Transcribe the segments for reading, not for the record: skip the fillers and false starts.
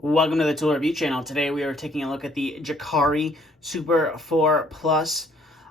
Welcome to the Tool Review channel. Today we are taking a look at the Jakari Super 4 Plus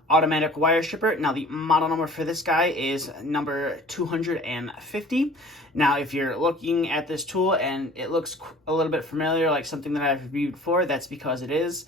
automatic wire stripper. Now the model number for this guy is number 250. Now if you're looking at this tool and it looks a little bit familiar, like something that I've reviewed before, that's because it is.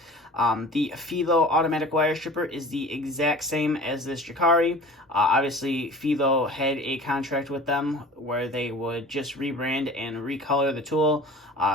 The Philo automatic wire stripper is the exact same as this Jakari. Obviously, Philo had a contract with them where they would just rebrand and recolor the tool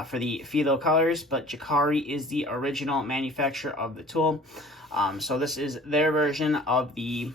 for the Philo colors, but Jakari is the original manufacturer of the tool. So this is their version of the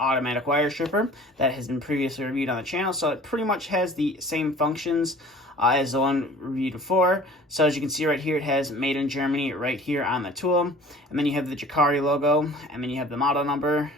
automatic wire stripper that has been previously reviewed on the channel. So it pretty much has the same functions as the one reviewed before. So as you can see right here, it has made in Germany right here on the tool. And then you have the Jakari logo, and then you have the model number,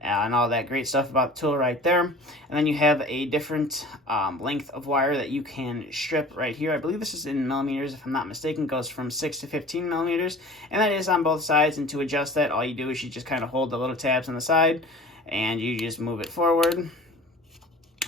and all that great stuff about the tool right there. And then you have a different length of wire that you can strip right here. I believe this is in millimeters, if I'm not mistaken. It goes from 6 to 15 millimeters, and that is on both sides. And to adjust that, all you do is you just kind of hold the little tabs on the side, and you just move it forward.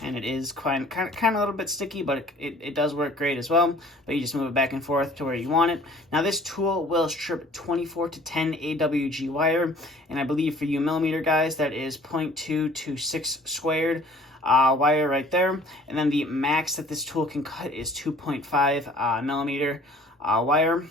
And it is kind of a little bit sticky, but it does work great as well. But you just move it back and forth to where you want it. Now this tool will strip 24 to 10 AWG wire, and I believe for you millimeter guys, that is 0.2 to 6 squared wire right there. And then the max that this tool can cut is 2.5 millimeter wire.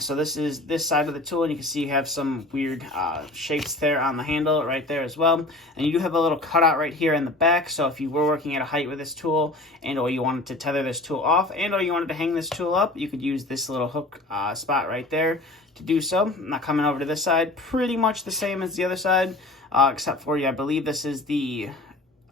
So this is this side of the tool, and you can see you have some weird shapes there on the handle right there as well. And you do have a little cutout right here in the back, so if you were working at a height with this tool and or you wanted to tether this tool off and or you wanted to hang this tool up, you could use this little hook spot right there to do so. Now coming over to this side, pretty much the same as the other side, except for, I believe this is the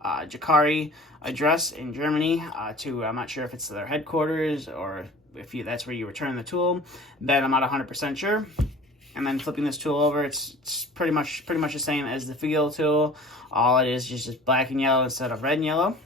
Jakari address in Germany I'm not sure if it's their headquarters or if that's where you return the tool. That I'm not 100% sure. And then flipping this tool over, it's pretty much the same as the Philo tool. All it is just black and yellow instead of red and yellow.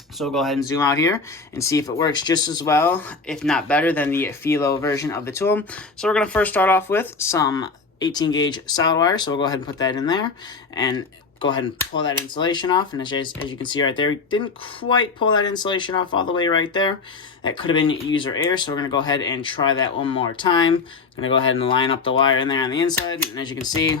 So we'll go ahead and zoom out here and see if it works just as well, if not better, than the Philo version of the tool. So we're going to first start off with some 18 gauge solid wire. So we'll go ahead and put that in there and go ahead and pull that insulation off. And as you can see right there, we didn't quite pull that insulation off all the way right there. That could have been user error, so we're going to go ahead and try that one more time. I'm going to go ahead and line up the wire in there on the inside, and as you can see,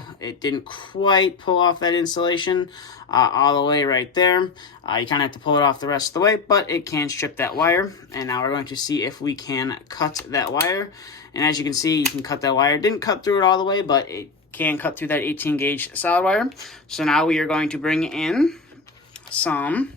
it didn't quite pull off that insulation all the way right there. You kind of have to pull it off the rest of the way, but it can strip that wire. And now we're going to see if we can cut that wire. And as you can see, you can cut that wire. Didn't cut through it all the way, but it can cut through that 18 gauge solid wire. So now we are going to bring in some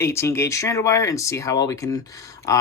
18 gauge stranded wire and see how well we can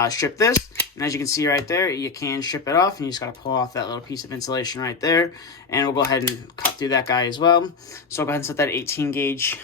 strip this. And as you can see right there, you can strip it off, and you just got to pull off that little piece of insulation right there. And we'll go ahead and cut through that guy as well. So I'll go ahead and set that 18 gauge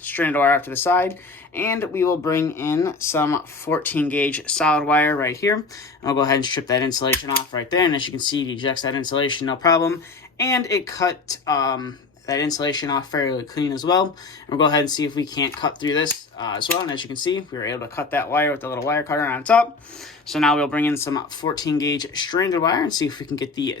stranded wire off to the side, and we will bring in some 14 gauge solid wire right here. And we'll go ahead and strip that insulation off right there. And as you can see, it ejects that insulation no problem, and it cut that insulation off fairly clean as well. And we'll go ahead and see if we can't cut through this as well. And as you can see, we were able to cut that wire with the little wire cutter on top. So now we'll bring in some 14 gauge stranded wire and see if we can get the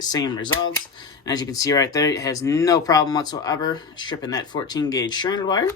same results. And as you can see right there, it has no problem whatsoever stripping that 14 gauge stranded wire.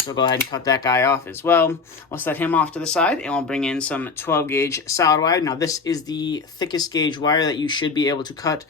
So we'll go ahead and cut that guy off as well. We'll set him off to the side, and we'll bring in some 12 gauge solid wire. Now this is the thickest gauge wire that you should be able to cut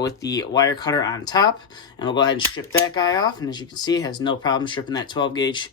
with the wire cutter on top. And we'll go ahead and strip that guy off. And as you can see, it has no problem stripping that 12 gauge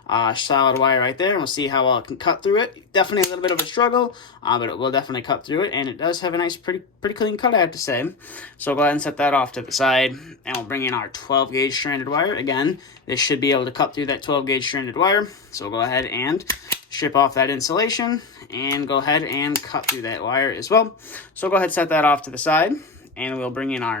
solid wire right there, and we'll see how well it can cut through it. Definitely a little bit of a struggle, but it will definitely cut through it, and it does have a nice, pretty clean cut, I have to say. So we'll go ahead and set that off to the side, and we'll bring in our 12 gauge stranded wire. Again, this should be able to cut through that 12 gauge stranded wire. So we'll go ahead and strip off that insulation, and go ahead and cut through that wire as well. So we'll go ahead and set that off to the side, and we'll bring in our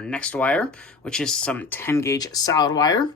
next wire, which is some 10 gauge solid wire.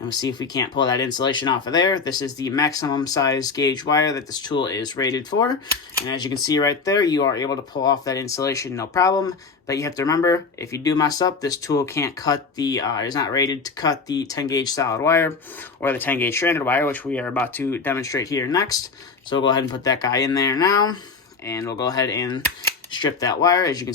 And we'll see if we can't pull that insulation off of there. This is the maximum size gauge wire that this tool is rated for. And as you can see right there, you are able to pull off that insulation no problem. But you have to remember, if you do mess up, this tool can't cut the, is not rated to cut the 10 gauge solid wire or the 10 gauge stranded wire, which we are about to demonstrate here next. So we'll go ahead and put that guy in there now. And we'll go ahead and strip that wire. As you can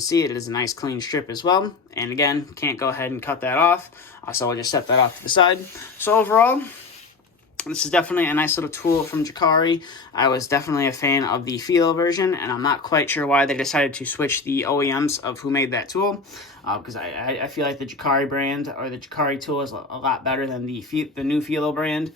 see, it is a nice clean strip as well. And again, can't go ahead and cut that off. So I'll just set that off to the side. So overall, This is definitely a nice little tool from Jakari. I was definitely a fan of the Filo version, and I'm not quite sure why they decided to switch the OEMs of who made that tool, because I feel like the Jakari brand or the Jakari tool is a lot better than the new Filo brand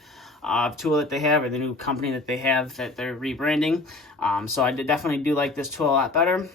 tool that they have, or the new company that they have that they're rebranding. So I definitely do like this tool a lot better.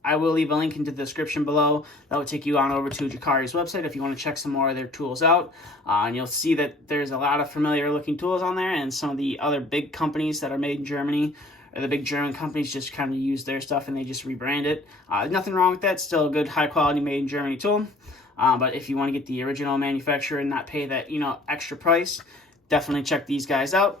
I will leave a link into the description below. That will take you on over to Jakari's website if you want to check some more of their tools out. And you'll see that there's a lot of familiar looking tools on there, and some of the other big companies that are made in Germany, or the big German companies, just kind of use their stuff and they just rebrand it. Nothing wrong with that. Still a good, high quality, made in Germany tool. But if you want to get the original manufacturer and not pay that, extra price, definitely check these guys out.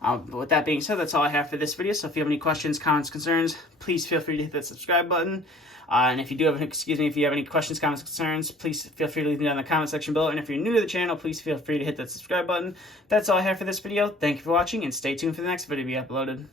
But with that being said, that's all I have for this video. So if you have any questions, comments, concerns, please feel free to hit that subscribe button. And if you do have, if you have any questions, comments, concerns, please feel free to leave them down in the comment section below. And if you're new to the channel, please feel free to hit that subscribe button. That's all I have for this video. Thank you for watching, and stay tuned for the next video to be uploaded.